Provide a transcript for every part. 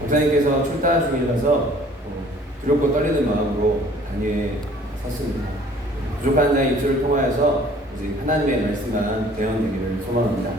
목사님께서 출타 중이라서 두렵고 떨리는 마음으로 단위에 섰습니다. 부족한 자의 입술을 통하여서 이제 하나님의 말씀만 대언되기를 소망합니다.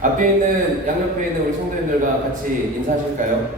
앞에 있는 양옆에 있는 우리 성도님들과 같이 인사하실까요?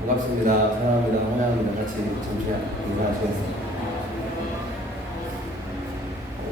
반갑습니다. 사랑합니다. 환영합니다. 같이 잠시 인사하시겠습니다.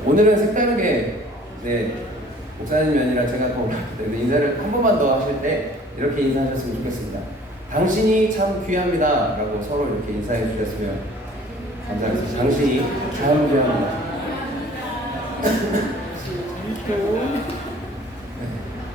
오늘은 색다르게 목사님이 아니라 제가 더 인사를 한 번만 더 하실 때 이렇게 인사하셨으면 좋겠습니다. 당신이 참 귀합니다 라고 서로 이렇게 인사해 주셨으면 감사하겠습니다. 당신이 참 귀합니다.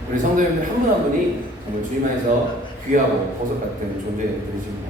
우리 성도님들 한 분 한 분이 정말 주님 안에서 귀하고 보석 같은 존재들이십니다.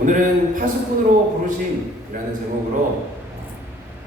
오늘은 파수꾼으로 부르심이라는 제목으로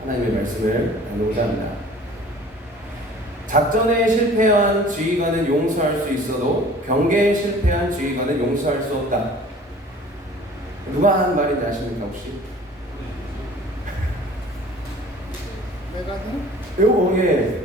하나님의 말씀을 나누고자 합니다. 작전에 실패한 지휘관은 용서할 수 있어도 경계에 실패한 지휘관은 용서할 수 없다. 누가 하는 말인지 아십니까 혹시? 내가 예,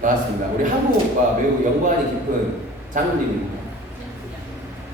맞습니다. 우리 한국과 매우 연관이 깊은 장군님입니다.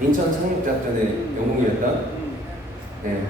인천 상륙작전의 영웅이었던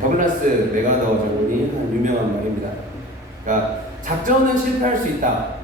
더글라스 맥아더 장군이 한 유명한 말입니다. 그러니까 작전은 실패할 수 있다.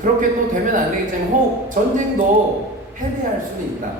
그렇게 또 되면 안 되겠지만 혹 전쟁도 패배할 수는 있다.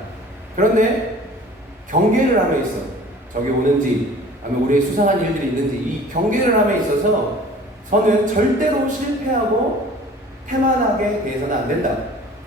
그런데 경계를 함에 있어 적이 오는지 아니면 우리의 수상한 일들이 있는지 이 경계를 함에 있어서 선은 절대로 실패하고 태만하게 대해서는 안 된다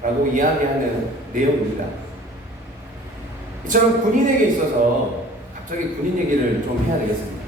라고 이야기하는 내용입니다. 이처럼 군인에게 있어서 갑자기 군인 얘기를 좀 해야 되겠습니다.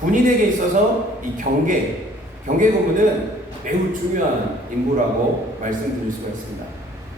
군인에게 있어서 이 경계 근무는 매우 중요한 임무라고 말씀드릴 수가 있습니다.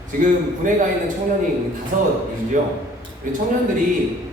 지금 군에 가 있는 청년이 5이죠. 청년들이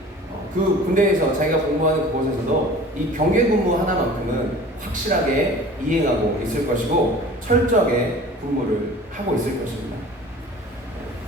그 군대에서 자기가 공부하는 그곳에서도 이 경계 근무 하나만큼은 확실하게 이행하고 있을 것이고 철저하게 근무를 하고 있을 것입니다.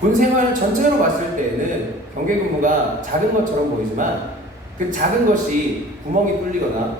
군 생활 전체로 봤을 때에는 경계 근무가 작은 것처럼 보이지만 그 작은 것이 구멍이 뚫리거나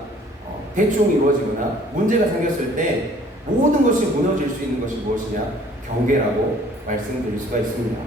대충 이루어지거나 문제가 생겼을 때 모든 것이 무너질 수 있는 것이 무엇이냐? 경계라고 말씀드릴 수가 있습니다.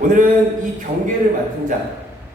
오늘은 이 경계를 맡은 자,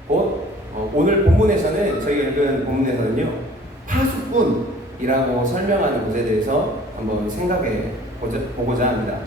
곧 오늘 본문에서는 저희가 읽은 본문에서는요 파수꾼이라고 설명하는 것에 대해서 한번 생각해 보고자 합니다.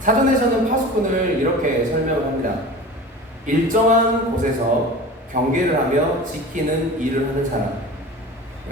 사전에서는 파수꾼을 이렇게 설명합니다. 일정한 곳에서 경계를 하며 지키는 일을 하는 사람,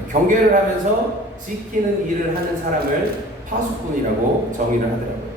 경계를 하면서 지키는 일을 하는 사람을 파수꾼이라고 정의를 하더라고요.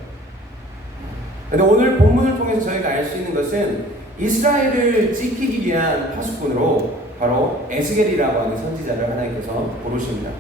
그런데 오늘 본문을 통해서 저희가 알 수 있는 것은 이스라엘을 지키기 위한 파수꾼으로 바로 에스겔이라고 하는 선지자를 하나님께서 부르십니다.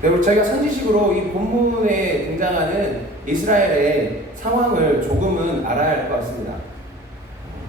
그리고 저희가 선지식으로 이 본문에 등장하는 이스라엘의 상황을 조금은 알아야 할 것 같습니다.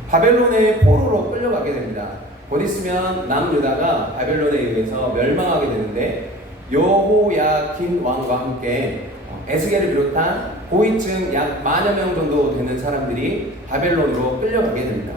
바벨론의 포로로 끌려가게 됩니다. 곧 있으면 남유다가 바벨론에 의해서 멸망하게 되는데 여호야긴 왕과 함께 에스겔을 비롯한 고위층 약 10,000여 명 정도 되는 사람들이 바벨론으로 끌려가게 됩니다.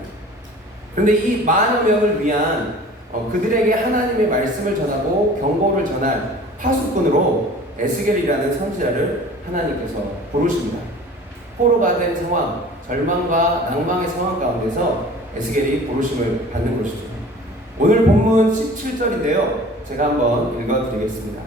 그런데 이 10,000여 명을 위한 그들에게 하나님의 말씀을 전하고 경고를 전할 파수꾼으로 에스겔이라는 선지자를 하나님께서 부르십니다. 포로가 된 상황, 절망과 낭망의 상황 가운데서 에스겔이 부르심을 받는 것이죠. 오늘 본문 17절인데요. 제가 한번 읽어드리겠습니다.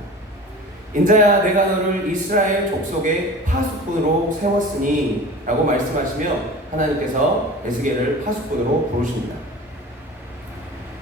인자야 내가 너를 이스라엘 족속의 파수꾼으로 세웠으니 라고 말씀하시며 하나님께서 에스겔을 파수꾼으로 부르십니다.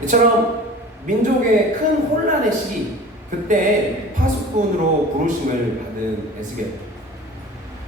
이처럼 민족의 큰 혼란의 시기, 그때 파수꾼으로 부르심을 받은 에스겔,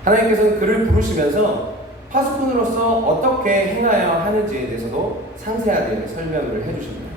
하나님께서는 그를 부르시면서 파수꾼으로서 어떻게 행하여야 하는지에 대해서도 상세하게 설명을 해주십니다.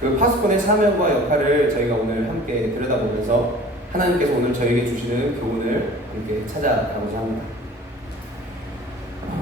그 파수꾼의 사명과 역할을 저희가 오늘 함께 들여다보면서 하나님께서 오늘 저에게 주시는 교훈을 함께 찾아가고자 합니다.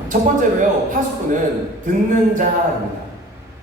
첫 번째로요, 파수꾼은 듣는 자입니다.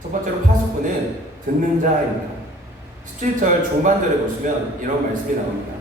첫 번째로 파수꾼은 듣는 자입니다. 17절 중반절에 보시면 이런 말씀이 나옵니다.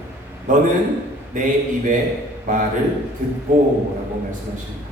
너는 내 입의 말을 듣고 라고 말씀하십니다.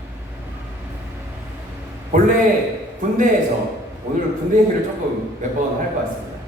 본래 군대에서, 오늘 군대 얘기를 조금 몇 번 할 것 같습니다.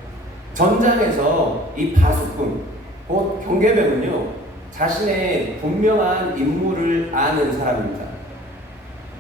전장에서 이 파수꾼, 곧 경계병은요, 자신의 분명한 임무를 아는 사람입니다.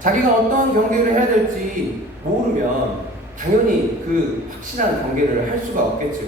자기가 어떤 경계를 해야 될지 모르면 당연히 그 확실한 경계를 할 수가 없겠죠.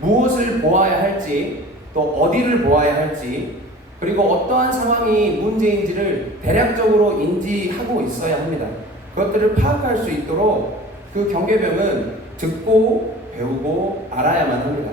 무엇을 보아야 할지, 또 어디를 보아야 할지, 그리고 어떠한 상황이 문제인지를 대략적으로 인지하고 있어야 합니다. 그것들을 파악할 수 있도록 그 경계병은 듣고 배우고 알아야만 합니다.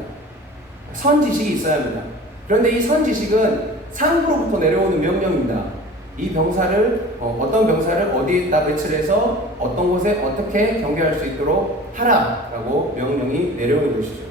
선지식이 있어야 합니다. 그런데 이 선지식은 상부로부터 내려오는 명령입니다. 이 병사를 어떤 병사를 어디에다 배치를 해서 어떤 곳에 어떻게 경계할 수 있도록 하라라고 명령이 내려오는 것이죠.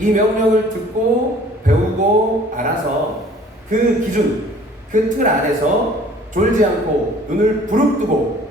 이 명령을 듣고 배우고 알아서 그 기준, 그 틀 안에서 졸지 않고 눈을 부릅뜨고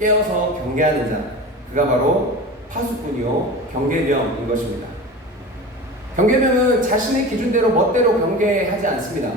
깨어서 경계하는 자, 그가 바로 파수꾼이요 경계병인 것입니다. 경계병은 자신의 기준대로 멋대로 경계하지 않습니다.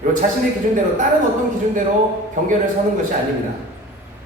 그리고 자신의 기준대로 다른 어떤 기준대로 경계를 서는 것이 아닙니다.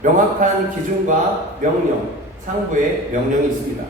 명확한 기준과 명령, 상부의 명령이 있습니다.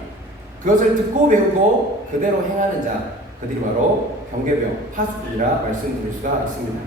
그것을 듣고 배우고 그대로 행하는 자, 그들이 바로 경계병, 파수꾼이라 말씀드릴 수가 있습니다.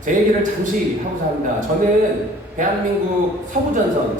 제 얘기를 잠시 하고자 합니다. 저는 대한민국 서부전선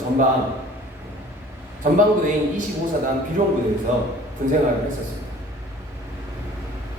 전방부대인 25사단 비룡부대에서 군생활을 했었습니다.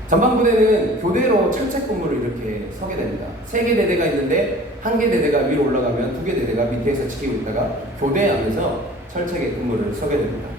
전방부대는 교대로 철책 근무를 이렇게 서게 됩니다. 3개 대대가 있는데 1개 대대가 위로 올라가면 2개 대대가 밑에서 지키고 있다가 교대하면서 철책의 근무를 서게 됩니다.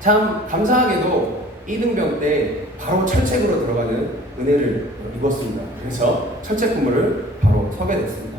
참 감사하게도 이등병 때 바로 철책으로 들어가는 은혜를 입었습니다. 그래서 철책 근무를 바로 서게 됐습니다.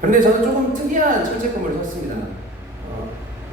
그런데 저는 조금 특이한 철책 근무를 섰습니다.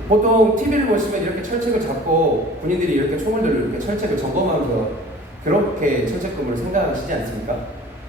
보통 TV를 보시면 이렇게 철책을 잡고 군인들이 이렇게 총을 들고 이렇게 철책을 점검하면서 그렇게 철책 근무를 생각하시지 않습니까?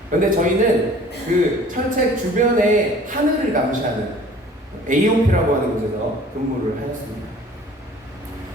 그런데 저희는 그 철책 주변의 하늘을 감시하는 AOP라고 하는 곳에서 근무를 하였습니다.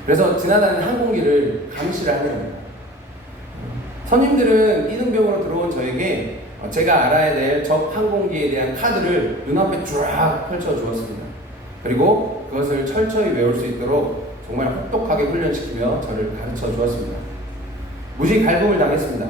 그래서 지나가는 항공기를 감시를 하는 겁니다. 선임들은 이등병으로 들어온 저에게 제가 알아야 될 적 항공기에 대한 카드를 눈앞에 쫙 펼쳐 주었습니다. 그리고 그것을 철저히 외울 수 있도록 정말 혹독하게 훈련시키며 저를 가르쳐 주었습니다. 무지 갈굼을 당했습니다.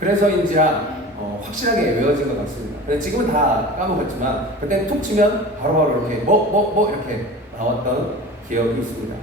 그래서인지라 확실하게 외워진 것 같습니다. 근데 지금은 다 까먹었지만 그때는 툭 치면 바로바로 이렇게 이렇게 나왔던 기억이 있습니다.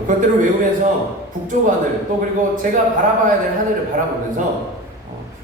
그것들을 외우면서 북쪽 하늘 또 그리고 제가 바라봐야 될 하늘을 바라보면서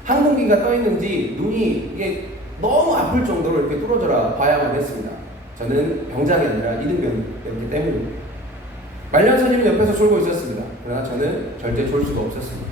항공기가 떠 있는지 눈이 이게 너무 아플 정도로 이렇게 뚫어져라 봐야만 했습니다. 저는 병장이 아니라 이등병이었기 때문입니다. 말년선임은 옆에서 졸고 있었습니다. 그러나 저는 절대 졸 수가 없었습니다.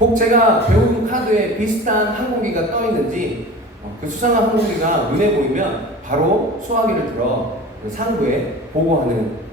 혹 제가 배운 카드에 비슷한 항공기가 떠 있는지 그 수상한 항공기가 눈에 보이면 바로 수화기를 들어 상부에 보고하는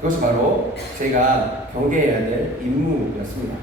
그것이 바로 제가 경계해야 될 임무였습니다.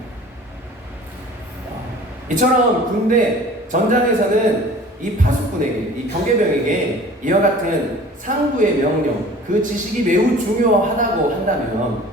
이처럼 군대 전장에서는 이 파수꾼에게, 이 경계병에게 이와 같은 상부의 명령, 그 지식이 매우 중요하다고 한다면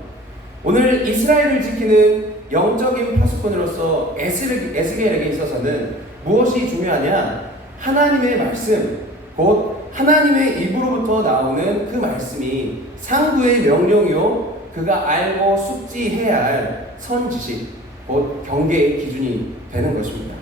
오늘 이스라엘을 지키는 영적인 파수꾼으로서 에스겔에게 있어서는 무엇이 중요하냐? 하나님의 말씀, 곧 하나님의 입으로부터 나오는 그 말씀이 상부의 명령이요 그가 알고 숙지해야 할 선지식, 곧 경계의 기준이 되는 것입니다.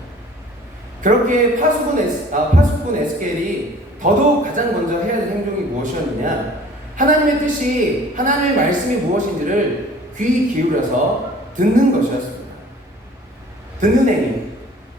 그렇게 파수꾼 에스겔이 더더욱 가장 먼저 해야 될 행동이 무엇이었느냐? 하나님의 뜻이, 하나님의 말씀이 무엇인지를 귀 기울여서 듣는 것이었습니다. 듣는 행위,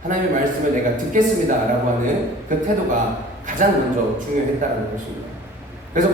하나님의 말씀을 내가 듣겠습니다 라고 하는 그 태도가 가장 먼저 중요했다는 것입니다. 그래서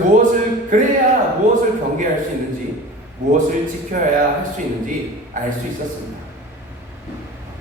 그래야 무엇을 경계할 수 있는지, 무엇을 지켜야 할 수 있는지 알 수 있었습니다.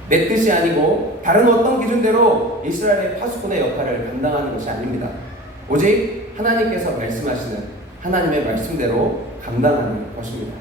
내 뜻이 아니고 다른 어떤 기준대로 이스라엘의 파수꾼의 역할을 감당하는 것이 아닙니다. 오직 하나님께서 말씀하시는 하나님의 말씀대로 감당하는 것입니다.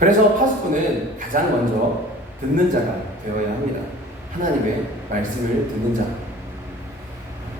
그래서 파수꾼은 가장 먼저 듣는 자가 되어야 합니다. 하나님의 말씀을 듣는 자.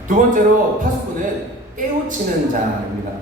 두 번째로 파수꾼은 깨우치는 자입니다.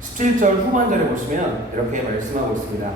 17절 후반절에 보시면 이렇게 말씀하고 있습니다.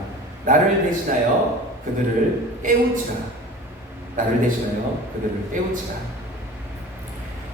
나를 대신하여 그들을 깨우치라. 나를 대신하여 그들을 깨우치라.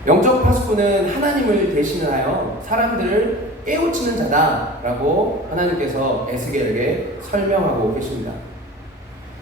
영적 파수꾼은 하나님을 대신하여 사람들을 깨우치는 자다라고 하나님께서 에스겔에게 설명하고 계십니다.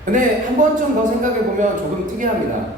근데 한 번쯤 더 생각해 보면 조금 특이합니다.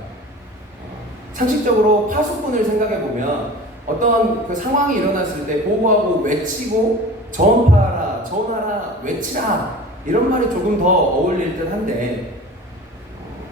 상식적으로 파수꾼을 생각해 보면 어떤 그 상황이 일어났을 때 보고하고 외치고 전파하라, 전하라, 외치라 이런 말이 조금 더 어울릴 듯 한데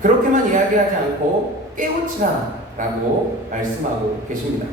그렇게만 이야기하지 않고 깨우치라 라고 말씀하고 계십니다.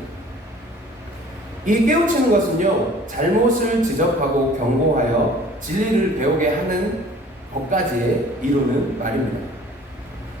이 깨우치는 것은요, 잘못을 지적하고 경고하여 진리를 배우게 하는 것까지 이루는 말입니다.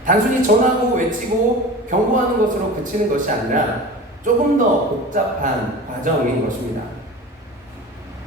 단순히 전하고 외치고 경고하는 것으로 그치는 것이 아니라 조금 더 복잡한 과정인 것입니다.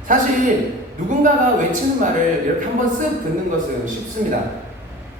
사실 누군가가 외치는 말을 이렇게 한번 쓱 듣는 것은 쉽습니다.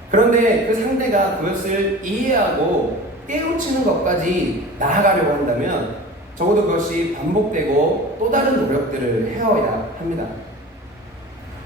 그런데 그 상대가 그것을 이해하고 깨우치는 것까지 나아가려고 한다면 적어도 그것이 반복되고 또 다른 노력들을 해야 합니다.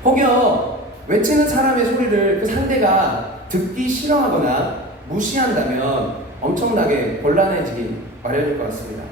혹여 외치는 사람의 소리를 그 상대가 듣기 싫어하거나 무시한다면 엄청나게 곤란해지기 마련일 것 같습니다.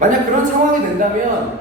만약 그런 상황이 된다면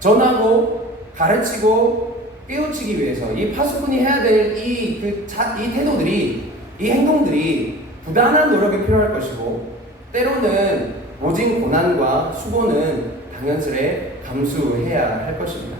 전하고 가르치고 깨우치기 위해서 이 파수꾼이 해야 될 이 태도들이, 이 행동들이 부단한 노력이 필요할 것이고 때로는 모진 고난과 수고는 당연스레 감수해야 할 것입니다.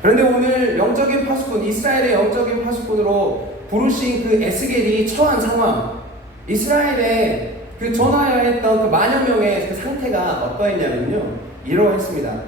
그런데 오늘 영적인 파수꾼, 이스라엘의 영적인 파수꾼으로 부르신 그 에스겔이 처한 상황, 이스라엘의 그 전하여야 했던 그 만여 명의 그 상태가 어떠했냐면요, 이러했습니다.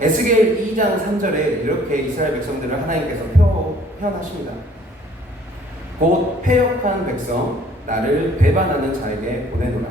에스겔 2장 3절에 이렇게 이스라엘 백성들을 하나님께서 표현하십니다. 곧 패역한 백성 나를 배반하는 자에게 보내노라.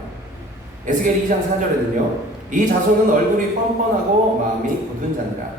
에스겔 2장 4절에는요, 이 자손은 얼굴이 뻔뻔하고 마음이 굳은 자니라.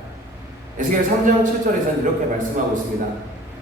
에스겔 3장 7절에서는 이렇게 말씀하고 있습니다.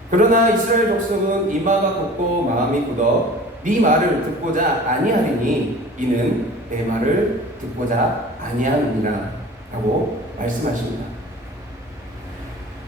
그러나 이스라엘 족속은 이마가 굳고 마음이 굳어 네 말을 듣고자 아니하리니 이는 내 말을 듣고자 아니함이니라 라고 말씀하십니다.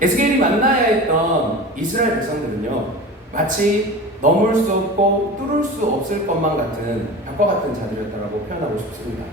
에스겔이 만나야 했던 이스라엘 백성들은요, 마치 넘을 수 없고 뚫을 수 없을 것만 같은 벽과 같은 자들이었다고 표현하고 싶습니다.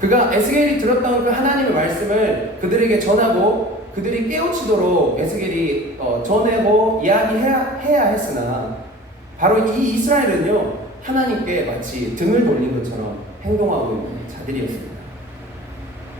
그가 에스겔이 들었던 그 하나님의 말씀을 그들에게 전하고 그들이 깨우치도록 에스겔이 전하고 이야기해야 했으나 바로 이 이스라엘은요, 하나님께 마치 등을 돌린 것처럼 행동하고 있는 자들이었습니다.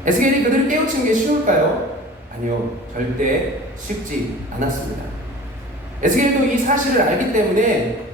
에스겔이 그들을 깨우치는 게 쉬울까요? 아니요, 절대 쉽지 않았습니다. 에스겔도 이 사실을 알기 때문에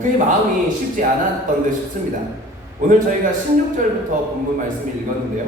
그의 마음이 쉽지 않았던 듯 싶습니다. 오늘 저희가 16절부터 본문 말씀을 읽었는데요,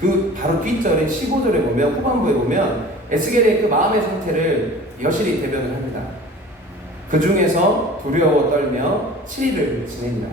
그 바로 뒷절인 15절에 보면, 후반부에 보면 에스겔의 그 마음의 상태를 여실히 대변을 합니다. 그 중에서 두려워 떨며 7일을 지냅니다.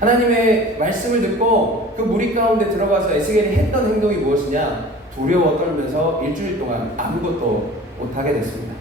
하나님의 말씀을 듣고 그 무리 가운데 들어가서 에스겔이 했던 행동이 무엇이냐? 두려워 떨면서 일주일 동안 아무것도 못하게 됐습니다.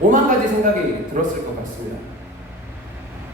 5만 가지 생각이 들었을 것 같습니다.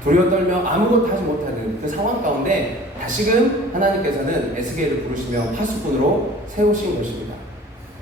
두려워 떨며 아무것도 하지 못하는 그 상황 가운데 다시금 하나님께서는 에스겔을 부르시며 파수꾼으로 세우신 것입니다.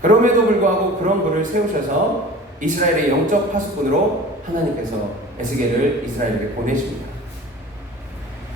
그럼에도 불구하고 그런 그를 세우셔서 이스라엘의 영적 파수꾼으로 하나님께서 에스겔을 이스라엘에게 보내십니다.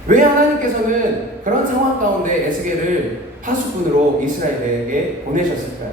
왜 하나님께서는 그런 상황 가운데 에스겔을 파수꾼으로 이스라엘에게 보내셨을까요?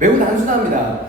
매우 단순합니다.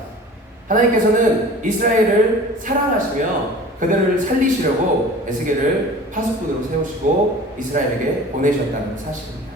하나님께서는 이스라엘을 사랑하시며 그들을 살리시려고 에스겔을 파수꾼으로 세우시고 이스라엘에게 보내셨다는 사실입니다.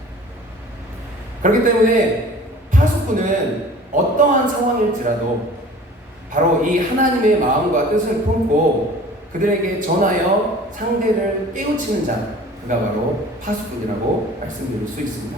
그렇기 때문에 파수꾼은 어떠한 상황일지라도 바로 이 하나님의 마음과 뜻을 품고 그들에게 전하여 상대를 깨우치는 자, 그가 바로 파수꾼이라고 말씀드릴 수 있습니다.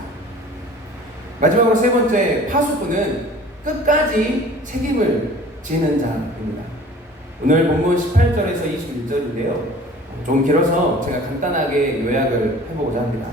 마지막으로 세 번째, 파수꾼은 끝까지 책임을 지는 자입니다. 오늘 본문 18절에서 21절인데요. 좀 길어서 제가 간단하게 요약을 해보고자 합니다.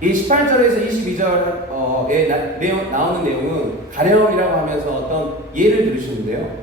이 18절에서 22절에 나오는 내용은 가렴이라고 하면서 어떤 예를 들으시는데요.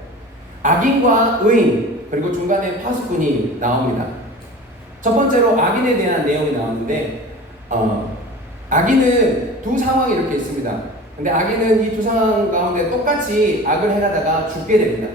악인과 의인, 그리고 중간에 파수꾼이 나옵니다. 첫 번째로 악인에 대한 내용이 나오는데, 악인은 두 상황이 이렇게 있습니다. 근데 악인은 이 두 상황 가운데 똑같이 악을 행하다가 죽게 됩니다.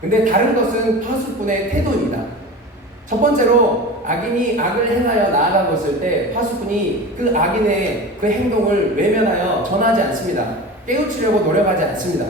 근데 다른 것은 파수꾼의 태도입니다. 첫 번째로 악인이 악을 행하여 나아가고 때 파수꾼이 그 악인의 그 행동을 외면하여 전하지 않습니다. 깨우치려고 노력하지 않습니다.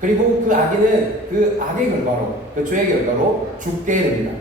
그리고 그 악인은 그 악의 결과로, 그 죄의 결과로 죽게 됩니다.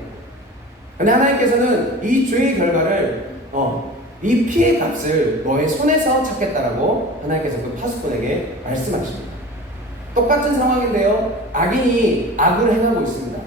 근데 하나님께서는 이 죄의 결과를 이 피의 값을 너의 손에서 찾겠다라고 하나님께서 그 파수꾼에게 말씀하십니다. 똑같은 상황인데요, 악인이 악을 행하고 있습니다.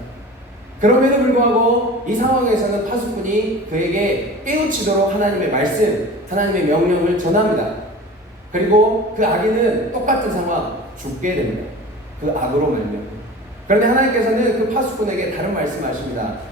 그럼에도 불구하고 이 상황에서는 파수꾼이 그에게 깨우치도록 하나님의 말씀, 하나님의 명령을 전합니다. 그리고 그 악인은 똑같은 상황, 죽게 됩니다. 그 악으로 말미암아. 그런데 하나님께서는 그 파수꾼에게 다른 말씀하십니다.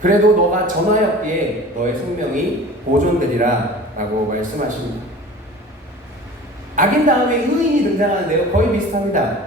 그래도 너가 전하였기에 너의 생명이 보존되리라 라고 말씀하십니다. 악인 다음에 의인이 등장하는데요, 거의 비슷합니다.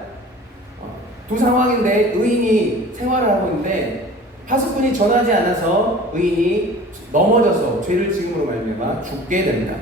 두 상황인데 의인이 생활을 하고 있는데 파수꾼이 전하지 않아서 의인이 넘어져서 죄를 지음으로 말미암아 죽게 됩니다.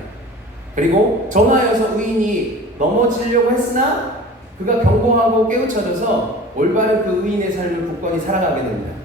그리고 전하여서 의인이 넘어지려고 했으나 그가 경고하고 깨우쳐져서 올바른 그 의인의 삶을 굳건히 살아가게 됩니다.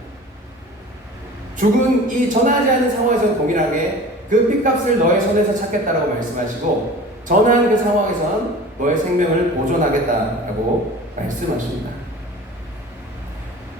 죽은 이 전하지 않은 상황에서 동일하게 그 핏값을 너의 손에서 찾겠다라고 말씀하시고, 전한 그 상황에선 너의 생명을 보존하겠다라고 말씀하십니다.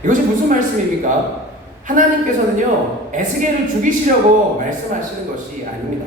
이것이 무슨 말씀입니까? 하나님께서는요, 에스겔을 죽이시려고 말씀하시는 것이 아닙니다.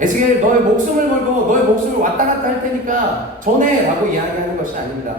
에스겔, 너의 목숨을 걸고 너의 목숨을 왔다 갔다 할 테니까 전해 라고 이야기하는 것이 아닙니다.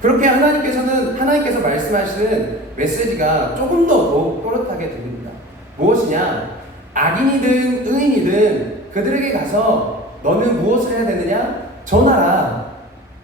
그렇게 하나님께서 말씀하시는 메시지가 조금 더 더욱 또렷하게 들립니다. 무엇이냐? 악인이든 의인이든 그들에게 가서 너는 무엇을 해야 되느냐? 전하라,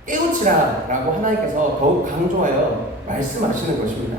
깨우치라 라고 하나님께서 더욱 강조하여 말씀하시는 것입니다.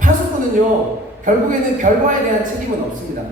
파수꾼은요, 결국에는 결과에 대한 책임은 없습니다.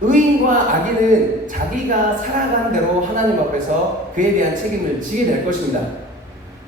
의인과 악인은 자기가 살아간 대로 하나님 앞에서 그에 대한 책임을 지게 될 것입니다.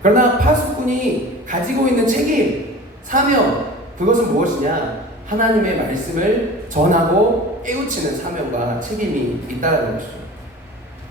그러나 파수꾼이 가지고 있는 책임, 사명, 그것은 무엇이냐? 하나님의 말씀을 전하고 깨우치는 사명과 책임이 있다는 것이죠.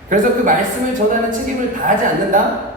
그래서 그 말씀을 전하는 책임을 다하지 않는다?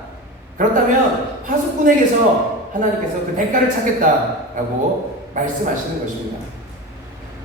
그렇다면 파수꾼에게서 하나님께서 그 대가를 찾겠다라고 말씀하시는 것입니다.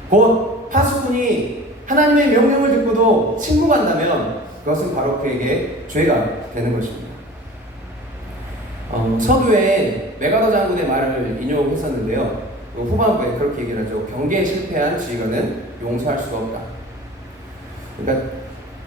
곧 파수꾼이 하나님의 명령을 듣고도 침묵한다면 그것은 바로 그에게 죄가 되는 것입니다. 서두에 메가더 장군의 말을 인용했었는데요, 후반부에 그렇게 얘기를 하죠. 경계에 실패한 지휘관은 용서할 수가 없다. 그러니까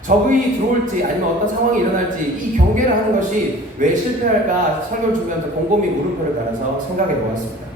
적이 들어올지 아니면 어떤 상황이 일어날지 이 경계를 하는 것이 왜 실패할까 설교를 준비하면서 곰곰이 물음표를 달아서 생각해 보았습니다.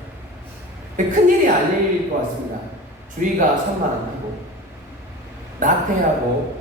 큰일이 아닐 것 같습니다. 주위가 산만하고 나태하고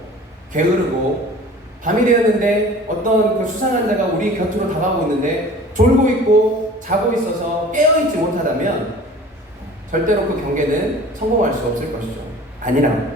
게으르고 밤이 되었는데 어떤 그 수상한 자가 우리 곁으로 다가오고 있는데 졸고 있고 자고 있어서 깨어있지 못하다면 절대로 그 경계는 성공할 수 없을 것이죠. 아니라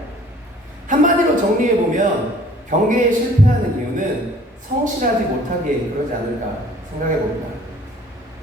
한마디로 정리해보면 경계에 실패하는 이유는 성실하지 못하기에 그러지 않을까 생각해봅니다.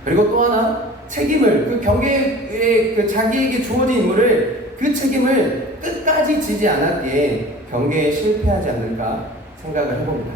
그리고 또 하나, 책임을, 그 경계에 그 자기에게 주어진 임무를, 그 책임을 끝까지 지지 않았기에 경계에 실패하지 않을까 생각을 해봅니다.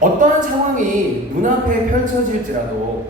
어떠한 상황이 눈앞에 펼쳐질지라도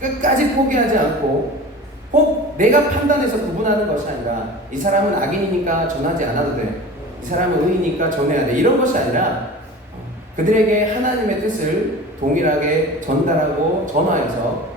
끝까지 포기하지 않고 꼭 내가 판단해서 구분하는 것이 아니라 이 사람은 악인이니까 전하지 않아도 돼, 이 사람은 의인이니까 전해야 돼, 이런 것이 아니라 그들에게 하나님의 뜻을 동일하게 전달하고 전하여서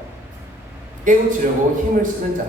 깨우치려고 힘을 쓰는 자,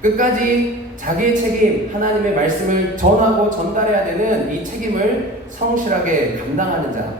끝까지 자기의 책임, 하나님의 말씀을 전하고 전달해야 되는 이 책임을 성실하게 감당하는 자,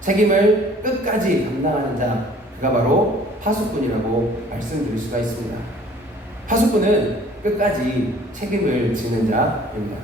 책임을 끝까지 감당하는 자, 그가 바로 파수꾼이라고 말씀드릴 수가 있습니다. 파수꾼은 끝까지 책임을 지는 자입니다.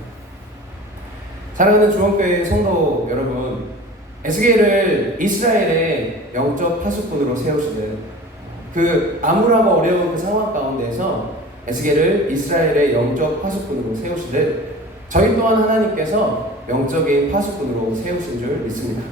사랑하는 주원교회 성도 여러분, 에스겔을 이스라엘의 영적 파수꾼으로 세우시되 그 암울하고 어려운 그 상황 가운데서 에스겔을 이스라엘의 영적 파수꾼으로 세우시듯 저희 또한 하나님께서 영적인 파수꾼으로 세우신 줄 믿습니다.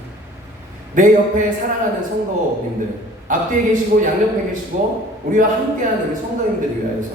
내 옆에 사랑하는 성도님들, 앞뒤에 계시고 양옆에 계시고 우리와 함께하는 우리 성도님들을 위하여서,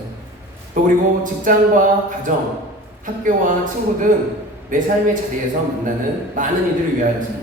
또 그리고 직장과 가정, 학교와 친구 등 내 삶의 자리에서 만나는 많은 이들을 위하여서,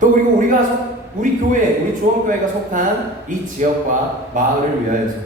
또 그리고 우리 교회, 우리 주원교회가 속한 이 지역과 마을을 위하여서,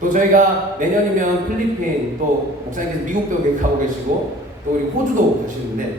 또 저희가 내년이면 필리핀, 또 목사님께서 미국도 가고 계시고 또 우리 호주도 가시는데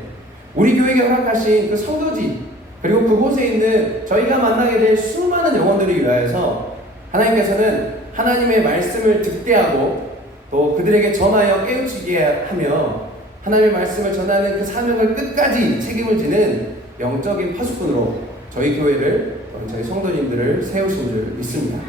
우리 교회에 허락하신 그 성도지, 그리고 그곳에 있는 저희가 만나게 될 수많은 영혼들을 위하여서 하나님께서는 하나님의 말씀을 득대하고 또 그들에게 전하여 깨우치게 하며 하나님의 말씀을 전하는 그 사명을 끝까지 책임을 지는 영적인 파수꾼으로 저희 교회를, 저희 성도님들을 세우신 줄 믿습니다.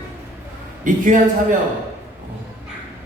이 귀한 사명,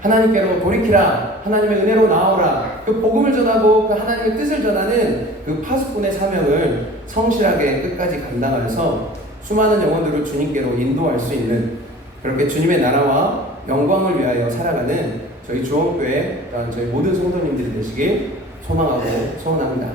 하나님께로 돌이키라, 하나님의 은혜로 나오라, 그 복음을 전하고 그 하나님의 뜻을 전하는 그 파수꾼의 사명을 성실하게 끝까지 감당하여서 수많은 영혼들을 주님께로 인도할 수 있는, 그렇게 주님의 나라와 영광을 위하여 살아가는 저희 주원교회 또한 저희 모든 성도님들이 되시길 소망하고 소원합니다.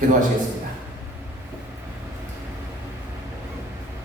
기도하시겠습니다.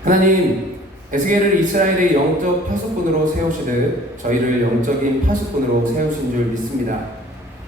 하나님, 에스겔을 이스라엘의 영적 파수꾼으로 세우시듯 저희를 영적인 파수꾼으로 세우신 줄 믿습니다.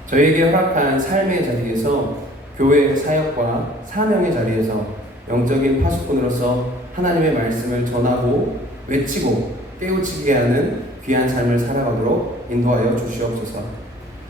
저희에게 허락한 삶의 자리에서, 교회의 사역과 사명의 자리에서 영적인 파수꾼으로서 하나님의 말씀을 전하고 외치고 깨우치게 하는 귀한 삶을 살아가도록 인도하여 주시옵소서.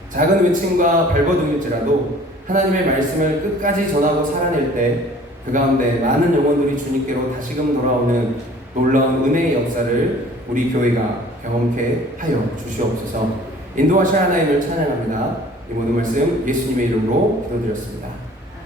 작은 외침과 발버둥일지라도 하나님의 말씀을 끝까지 전하고 살아낼 때 그 가운데 많은 영혼들이 주님께로 다시금 돌아오는 놀라운 은혜의 역사를 우리 교회가 경험케 하여 주시옵소서. 인도하실 하나님을 찬양합니다. 이 모든 말씀 예수님의 이름으로 기도드렸습니다.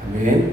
아멘.